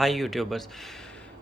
हाय YouTubers.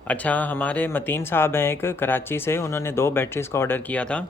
अच्छा, हमारे मतीन साहब हैं एक कराची से, उन्होंने दो बैटरीज़ का ऑर्डर किया था।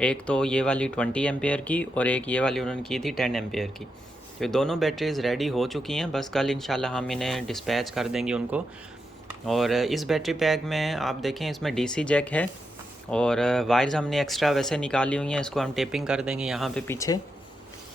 एक तो ये वाली 20 एम्पेयर की और एक ये वाली उन्होंने की थी 10 एम्पेयर की। तो ये दोनों बैटरीज़ रेडी हो चुकी हैं, बस कल इंशाल्लाह हम इन्हें डिस्पैच कर देंगे उनको। और इस बैटरी पैक में आप देखें, इसमें डीसी जैक है और वायर्स हमने एक्स्ट्रा वैसे निकाली हुई हैं, इसको हम टेपिंग कर देंगे यहाँ पे पीछे।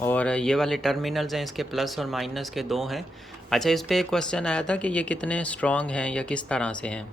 और ये वाले टर्मिनल्स हैं, इसके प्लस और माइनस के दो हैं। अच्छा, इस पे एक क्वेश्चन आया था कि ये कितने स्ट्रॉन्ग हैं या किस तरह से हैं,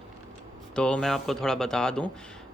तो मैं आपको थोड़ा बता दूं।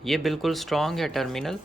ये बिल्कुल स्ट्रॉन्ग है टर्मिनल।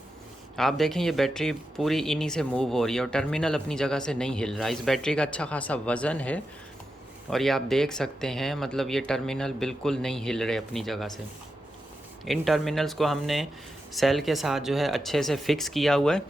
आप देखें, ये बैटरी पूरी इन्हीं से मूव हो रही है और टर्मिनल अपनी जगह से नहीं हिल रहा। इस बैटरी का अच्छा खासा वज़न है और ये आप देख सकते हैं, मतलब ये टर्मिनल बिल्कुल नहीं हिल रहे अपनी जगह से। इन टर्मिनल्स को हमने सेल के साथ जो है अच्छे से फिक्स किया हुआ है।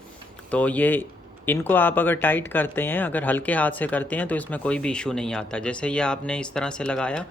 तो ये इनको आप अगर टाइट करते हैं, अगर हल्के हाथ से करते हैं तो इसमें कोई भी इशू नहीं आता। जैसे ये आपने इस तरह से लगाया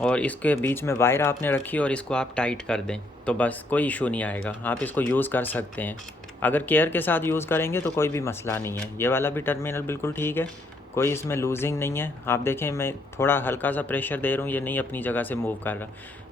और इसके बीच में वायर आपने रखी और इसको आप टाइट कर दें तो बस कोई इशू नहीं आएगा, आप इसको यूज़ कर सकते हैं। अगर केयर के साथ यूज़ करेंगे तो कोई भी मसला नहीं है। ये वाला भी टर्मिनल बिल्कुल ठीक है, कोई इसमें लूजिंग नहीं है। आप देखें, मैं थोड़ा हल्का सा प्रेशर दे रहा हूँ, ये नहीं अपनी जगह से मूव कर रहा।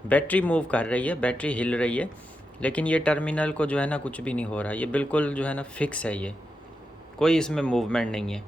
बैटरी मूव कर रही है, बैटरी हिल रही है, लेकिन ये टर्मिनल को जो है ना कुछ भी नहीं हो रहा। ये बिल्कुल जो है ना फिक्स है, ये कोई इसमें मूवमेंट नहीं है।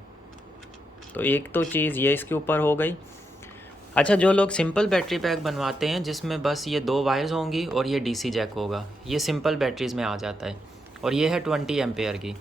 तो एक तो चीज़ ये इसके ऊपर हो गई। अच्छा, जो लोग सिंपल बैटरी पैक बनवाते हैं जिसमें बस ये दो वायर्स होंगी और ये डीसी जैक होगा, ये सिंपल बैटरीज़ में आ जाता है। और ये है 20 एम्पेयर की।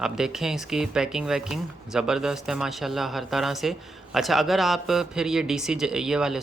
आप देखें, इसकी पैकिंग वैकिंग ज़बरदस्त है माशाल्लाह हर तरह से। अच्छा, अगर आप फिर ये ये वाले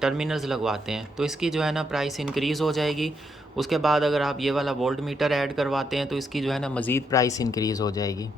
टर्मिनल्स लगवाते हैं तो इसकी जो है ना प्राइस इंक्रीज़ हो जाएगी। उसके बाद अगर आप ये वाला वोल्ट मीटर ऐड करवाते हैं तो इसकी जो है ना मज़ीद प्राइस इंक्रीज़ हो जाएगी।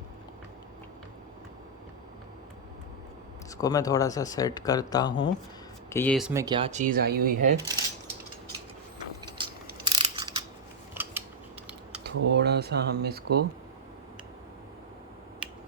इसको मैं थोड़ा सा सेट करता हूँ कि ये इसमें क्या चीज़ आई हुई है। थोड़ा सा हम इसको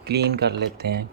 क्लीन कर लेते हैं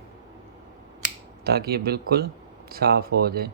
ताकि ये बिल्कुल साफ़ हो जाए।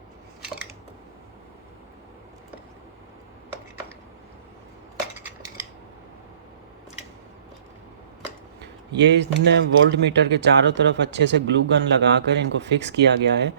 ये इसने वोल्ट मीटर के चारों तरफ अच्छे से ग्लू गन लगाकर इनको फिक्स किया गया है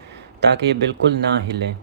ताकि ये बिल्कुल ना हिले।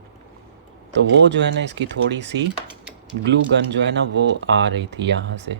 तो वो जो है ना, इसकी थोड़ी सी ग्लू गन जो है ना वो आ रही थी यहाँ से,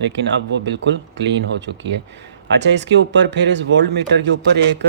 लेकिन अब वो बिल्कुल क्लीन हो चुकी है। अच्छा, इसके ऊपर फिर इस वोल्ट मीटर के ऊपर एक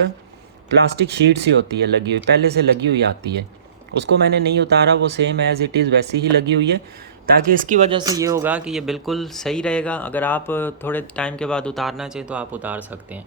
प्लास्टिक शीट सी होती है लगी हुई, पहले से लगी हुई आती है। उसको मैंने नहीं उतारा, वो सेम एज़ इट इज़ वैसी ही लगी हुई है, ताकि इसकी वजह से ये होगा कि ये बिल्कुल सही रहेगा। अगर आप थोड़े टाइम के बाद उतारना चाहिए तो आप उतार सकते हैं।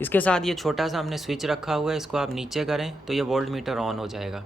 इसके साथ ये छोटा सा हमने स्विच रखा हुआ है, इसको आप नीचे करें तो ये वोल्ट मीटर ऑन हो जाएगा।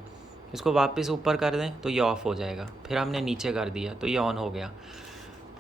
इसको वापस ऊपर कर दें तो ये ऑफ़ हो जाएगा। फिर हमने नीचे कर दिया तो ये ऑन हो गया।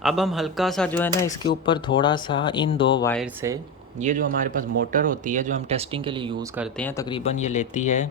अब हम हल्का सा जो है ना इसके ऊपर थोड़ा सा इन दो वायर से, ये जो हमारे पास मोटर होती है जो हम टेस्टिंग के लिए यूज़ करते हैं, तकरीबन ये लेती है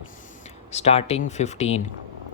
स्टार्टिंग 15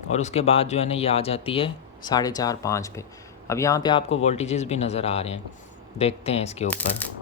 और उसके बाद जो है ना ये आ जाती है 4.5-5 पे। अब यहाँ पे आपको वोल्टेजेस भी नज़र आ रहे हैं, देखते हैं इसके ऊपर।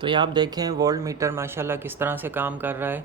तो ये आप देखें, वोल्ट मीटर माशाल्लाह किस तरह से काम कर रहा है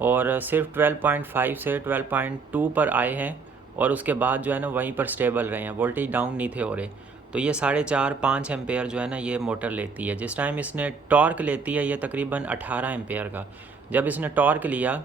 और सिर्फ 12.5 से 12.2 पर आए हैं और उसके बाद जो है ना वहीं पर स्टेबल रहे हैं, वोल्टेज डाउन नहीं थे हो रहे। तो ये 4.5-5 एम्पेयर जो है ना ये मोटर लेती है। जिस टाइम इसने टॉर्क लेती है ये तकरीबन 18 एम्पेयर का। जब इसने टॉर्क लिया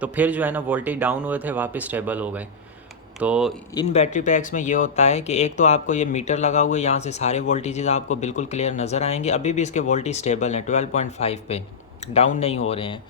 तो फिर जो है ना वोल्टेज डाउन हुए थे, वापस स्टेबल हो गए। तो इन बैटरी पैक्स में ये होता है कि एक तो आपको ये मीटर लगा हुआ है, यहाँ से सारे वोल्टेजेस आपको बिल्कुल क्लियर नज़र आएंगे। अभी भी इसके वोल्टेज स्टेबल हैं 12.5 पे, डाउन नहीं हो रहे हैं।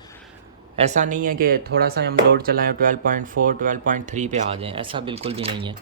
ऐसा नहीं है कि थोड़ा सा हम लोड चलाएं 12.4 12.3 पे आ जाएं, ऐसा बिल्कुल भी नहीं है।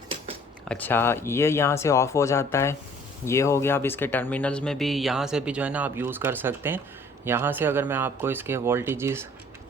अच्छा, ये यहाँ से ऑफ़ हो जाता है, ये हो गया। अब इसके टर्मिनल्स में भी यहाँ से भी जो है ना आप यूज़ कर सकते हैं। यहाँ से अगर मैं आपको इसके वोल्टेजेस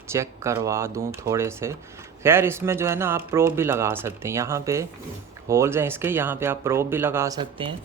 चेक करवा दूँ थोड़े से, खैर इसमें जो है ना आप प्रोब भी लगा सकते हैं। यहाँ पे होल्स हैं इसके, यहाँ पे आप प्रोब भी लगा सकते हैं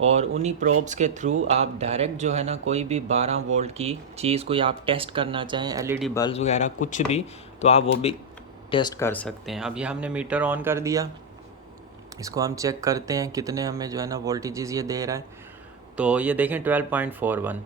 और उन्हीं प्रोब्स के थ्रू आप डायरेक्ट जो है ना कोई भी 12 वोल्ट की चीज़ कोई आप टेस्ट करना चाहें, एलईडी बल्ब वगैरह कुछ भी, तो आप वो भी टेस्ट कर सकते हैं। अब ये हमने मीटर ऑन कर दिया, इसको हम चेक करते हैं कितने हमें जो है ना वोल्टेजेस ये दे रहा है। तो ये देखें 12.41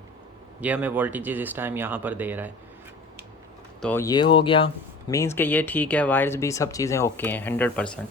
ये हमें वोल्टेजेस इस टाइम यहाँ पर दे रहा है। तो ये हो गया, मींस कि ये ठीक है, वायर्स भी सब चीज़ें ओके हैं 100%।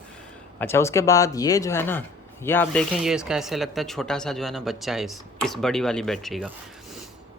अच्छा, उसके बाद ये जो है ना ये आप देखें, ये इसका ऐसे लगता है छोटा सा जो है ना बच्चा है इस बड़ी वाली बैटरी का।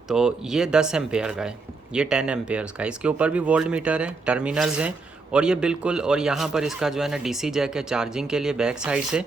तो ये 10 एम्पेयर का है, ये 10 एम्पेयर्स का है। इसके ऊपर भी वोल्ट मीटर है, टर्मिनल्स हैं, और ये बिल्कुल, और यहाँ पर इसका जो है ना डीसी जैक है चार्जिंग के लिए। बैक साइड से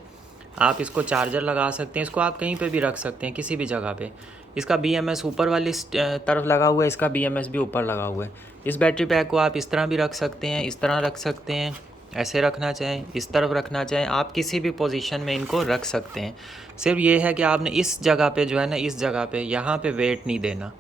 आप इसको चार्जर लगा सकते हैं, इसको आप कहीं पे भी रख सकते हैं, किसी भी जगह पे। इसका BMS ऊपर वाली तरफ लगा हुआ है, इसका BMS भी ऊपर लगा हुआ है। इस बैटरी पैक को आप इस तरह भी रख सकते हैं, इस तरह रख सकते हैं, ऐसे रखना चाहें, इस तरफ रखना चाहें, आप किसी भी पोजीशन में इनको रख सकते हैं। सिर्फ ये है कि आपने इस जगह पे जो है ना, इस जगह पे यहाँ पे वेट नहीं देना,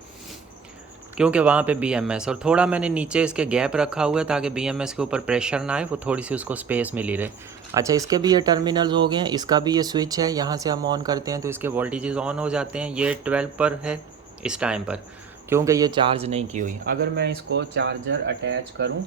क्योंकि वहाँ पे BMS, और थोड़ा मैंने नीचे इसके गैप रखा हुआ है ताकि BMS के ऊपर प्रेशर ना आए, वो थोड़ी सी उसको स्पेस मिली रहे। अच्छा, इसके भी ये टर्मिनल्स हो गए हैं, इसका भी ये स्विच है, यहाँ से हम ऑन करते हैं तो इसके वोल्टेजेस ऑन हो जाते हैं। ये 12 पर है इस टाइम पर, क्योंकि ये चार्ज नहीं की हुई। अगर मैं इसको चार्जर अटैच करूँ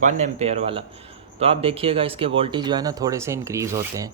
1 एम्पेयर वाला, तो आप देखिएगा इसके वोल्टेज जो है ना थोड़े से इंक्रीज़ होते हैं।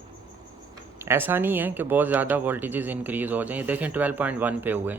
ऐसा नहीं है कि बहुत ज़्यादा वोल्टेजेस इंक्रीज़ हो जाएँ, ये देखें 12.1 पे हुए।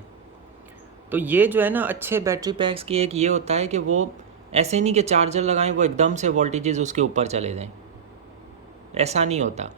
तो ये जो है ना अच्छे बैटरी पैक्स की एक ये होता है कि वो ऐसे नहीं कि चार्जर लगाएं वो एकदम से वोल्टेजेस उसके ऊपर चले जाएं, ऐसा नहीं होता।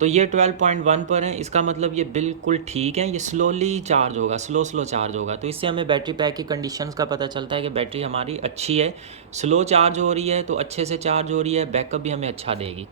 तो ये 12.1 पर है, इसका मतलब ये बिल्कुल ठीक है, ये स्लोली चार्ज होगा, स्लो चार्ज होगा। तो इससे हमें बैटरी पैक की कंडीशंस का पता चलता है कि बैटरी हमारी अच्छी है, स्लो चार्ज हो रही है तो अच्छे से चार्ज हो रही है, बैकअप भी हमें अच्छा देगी।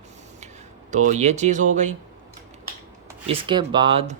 तो ये चीज़ हो गई। इसके बाद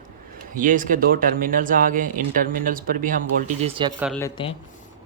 ये इसके 2 टर्मिनल्स आ गए, इन टर्मिनल्स पर भी हम वोल्टेजेस चेक कर लेते हैं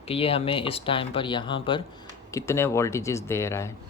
कि ये हमें इस टाइम पर यहाँ पर कितने वोल्टेजेस दे रहा है।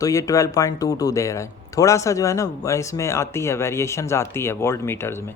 तो ये 12.22 दे रहा है। थोड़ा सा जो है ना इसमें आती है, वेरिएशंस आती है वोल्ट मीटर्स में।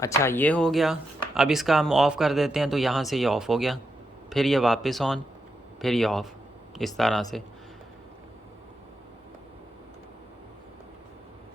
अच्छा, ये हो गया। अब इसका हम ऑफ़ कर देते हैं, तो यहाँ से ये ऑफ़ हो गया, फिर ये वापस ऑन, फिर ये ऑफ़, इस तरह से।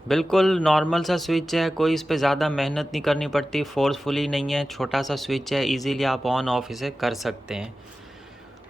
बिल्कुल नॉर्मल सा स्विच है, कोई इस पे ज़्यादा मेहनत नहीं करनी पड़ती, फोर्सफुली नहीं है, छोटा सा स्विच है, इजीली आप ऑन ऑफ इसे कर सकते हैं।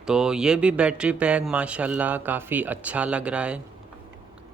तो ये भी बैटरी पैक माशाल्लाह काफ़ी अच्छा लग रहा है,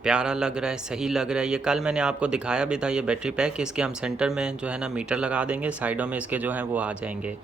प्यारा लग रहा है, सही लग रहा है। ये कल मैंने आपको दिखाया भी था ये बैटरी पैक, इसके हम सेंटर में जो है ना मीटर लगा देंगे, साइडों में इसके जो हैं वो आ जाएंगे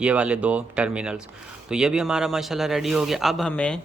ये वाले 2 टर्मिनल्स। तो ये भी हमारा माशाल्लाह रेडी हो गया। अब हमें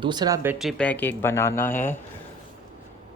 दूसरा बैटरी पैक एक बनाना है,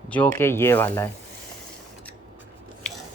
जो कि ये वाला है।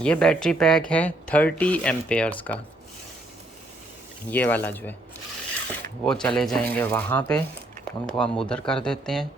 ये बैटरी पैक है 30 एम्पेयर्स का, ये वाला जो है वो चले जाएंगे वहाँ पे, उनको हम उधर कर देते हैं।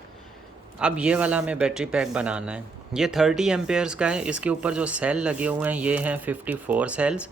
अब ये वाला हमें बैटरी पैक बनाना है, ये 30 एम्पेयर्स का है। इसके ऊपर जो सेल लगे हुए हैं ये हैं 54 सेल्स,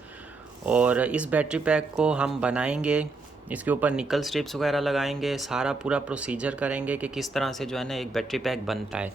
और इस बैटरी पैक को हम बनाएंगे, इसके ऊपर निकल स्ट्रिप्स वगैरह लगाएंगे, सारा पूरा प्रोसीजर करेंगे कि किस तरह से जो है ना एक बैटरी पैक बनता है।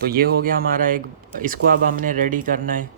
तो ये हो गया हमारा एक, इसको अब हमने रेडी करना है।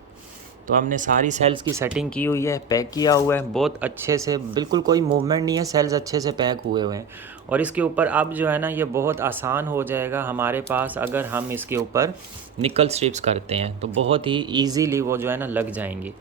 तो हमने सारी सेल्स की सेटिंग की हुई है, पैक किया हुआ है बहुत अच्छे से, बिल्कुल कोई मूवमेंट नहीं है, सेल्स अच्छे से पैक हुए हुए हैं। और इसके ऊपर अब जो है ना ये बहुत आसान हो जाएगा हमारे पास, अगर हम इसके ऊपर निकल स्ट्रिप्स करते हैं तो बहुत ही ईजीली वो जो है ना लग जाएंगी।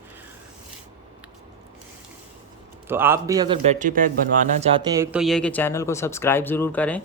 तो आप भी अगर बैटरी पैक बनवाना चाहते हैं, एक तो ये है कि चैनल को सब्सक्राइब ज़रूर करें,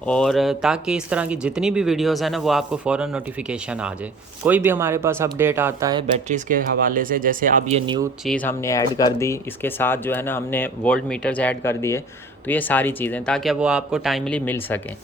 और ताकि इस तरह की जितनी भी वीडियोस हैं ना वो आपको फ़ौरन नोटिफिकेशन आ जाए। कोई भी हमारे पास अपडेट आता है बैटरीज़ के हवाले से, जैसे अब ये न्यू चीज़ हमने ऐड कर दी, इसके साथ जो है ना हमने वोल्ट मीटर्स ऐड कर दिए, तो ये सारी चीज़ें ताकि वो आपको टाइमली मिल सकें।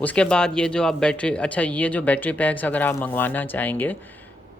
उसके बाद ये जो आप बैटरी, अच्छा ये जो बैटरी पैक्स अगर आप मंगवाना चाहेंगे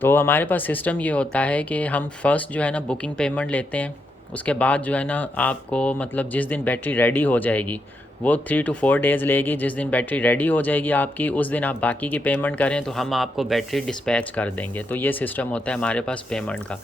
तो हमारे पास सिस्टम ये होता है कि हम फ़र्स्ट जो है ना बुकिंग पेमेंट लेते हैं, उसके बाद जो है ना आपको मतलब जिस दिन बैटरी रेडी हो जाएगी वो 3 to 4 डेज़ लेगी, जिस दिन बैटरी रेडी हो जाएगी आपकी उस दिन आप बाकी की पेमेंट करें तो हम आपको बैटरी डिस्पैच कर देंगे। तो ये सिस्टम होता है हमारे पास पेमेंट का।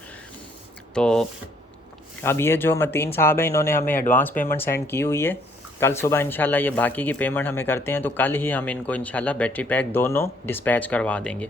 तो अब ये जो मतीन साहब हैं इन्होंने हमें एडवांस पेमेंट सेंड की हुई है, कल सुबह इंशाल्लाह ये बाकी की पेमेंट हमें करते हैं तो कल ही हम इनको इंशाल्लाह बैटरी पैक दोनों डिस्पैच करवा देंगे।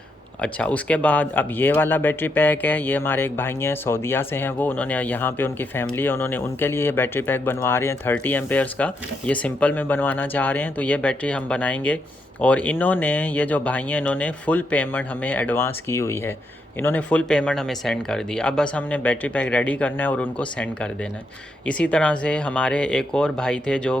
अच्छा, उसके बाद अब ये वाला बैटरी पैक है, ये हमारे एक भाई हैं सऊदीया से हैं, वो उन्होंने यहाँ पे उनकी फैमिली है, उन्होंने उनके लिए ये बैटरी पैक बनवा रहे हैं 30 एम्पेयर्स का, ये सिंपल में बनवाना चाह रहे हैं, तो ये बैटरी हम बनाएंगे। और इन्होंने, ये जो भाई हैं इन्होंने फुल पेमेंट हमें एडवांस की हुई है, इन्होंने फुल पेमेंट हमें सेंड कर दी। अब बस हमने बैटरी पैक रेडी करना है और उनको सेंड कर देना है। इसी तरह से हमारे एक और भाई थे जो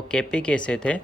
KPK से थे,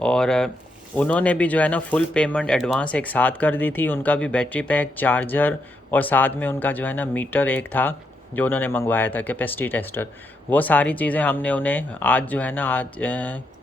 और उन्होंने भी जो है ना फुल पेमेंट एडवांस एक साथ कर दी थी, उनका भी बैटरी पैक, चार्जर और साथ में उनका जो है ना मीटर एक था जो उन्होंने मंगवाया था, कैपेसिटी टेस्टर। वो सारी चीज़ें हमने उन्हें आज जो है ना आज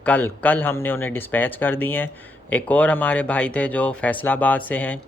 कल हमने उन्हें डिस्पैच कर दी हैं। एक और हमारे भाई थे जो फैसलाबाद से हैं,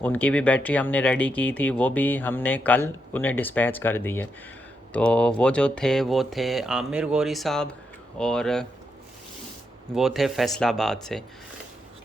उनकी भी बैटरी हमने रेडी की थी, वो भी हमने कल उन्हें डिस्पैच कर दी है। तो वो जो थे वो थे आमिर गौरी साहब और वो थे फैसलाबाद से।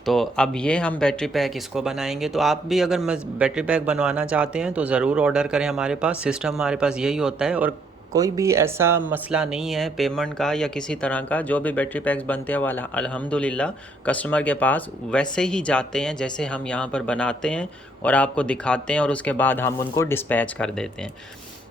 तो अब ये हम बैटरी पैक इसको बनाएंगे। तो आप भी अगर बैटरी पैक बनवाना चाहते हैं तो ज़रूर ऑर्डर करें हमारे पास। सिस्टम हमारे पास यही होता है और कोई भी ऐसा मसला नहीं है पेमेंट का या किसी तरह का। जो भी बैटरी पैक्स बनते हैं वो अल्हम्दुलिल्लाह कस्टमर के पास वैसे ही जाते हैं जैसे हम यहाँ पर बनाते हैं और आपको दिखाते हैं, और उसके बाद हम उनको डिस्पैच कर देते हैं।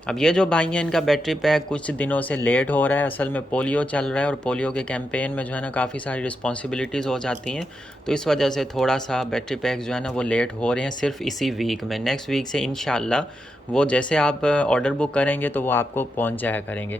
अब ये जो भाई हैं इनका बैटरी पैक कुछ दिनों से लेट हो रहा है। असल में पोलियो चल रहा है और पोलियो के कैंपेन में जो है ना काफ़ी सारी रिस्पॉन्सिबिलिटीज़ हो जाती हैं, तो इस वजह से थोड़ा सा बैटरी पैक जो है ना वो लेट हो रहे हैं सिर्फ इसी वीक में। नेक्स्ट वीक से इंशाल्लाह वो जैसे आप ऑर्डर बुक करेंगे तो वो आपको पहुंच जाया करेंगे।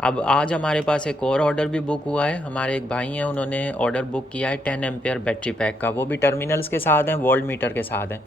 अब आज हमारे पास एक और ऑर्डर भी बुक हुआ है। हमारे एक भाई हैं उन्होंने ऑर्डर बुक किया है 10 एम्पेयर बैटरी पैक का, वो भी टर्मिनल्स के साथ हैं, वोल्ट मीटर के साथ हैं।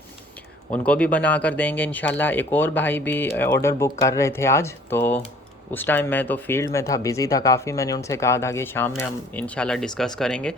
उनको भी बना कर देंगे इंशाल्लाह। एक और भाई भी ऑर्डर बुक कर रहे थे आज, तो उस टाइम मैं तो फील्ड में था, बिज़ी था काफ़ी। मैंने उनसे कहा था कि शाम में हम इंशाल्लाह डिस्कस करेंगे,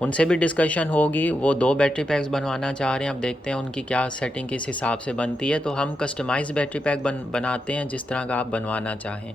उनसे भी डिस्कशन होगी। वो 2 बैटरी पैक्स बनवाना चाह रहे हैं। अब देखते हैं उनकी क्या सेटिंग किस हिसाब से बनती है। तो हम कस्टमाइज़ बैटरी पैक बनाते हैं जिस तरह का आप बनवाना चाहें।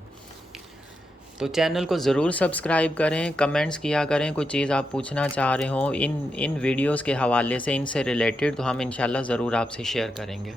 तो चैनल को ज़रूर सब्सक्राइब करें, कमेंट्स किया करें, कोई चीज़ आप पूछना चाह रहे हो इन वीडियोस के हवाले से, इनसे रिलेटेड, तो हम इंशाल्लाह ज़रूर आपसे शेयर करेंगे।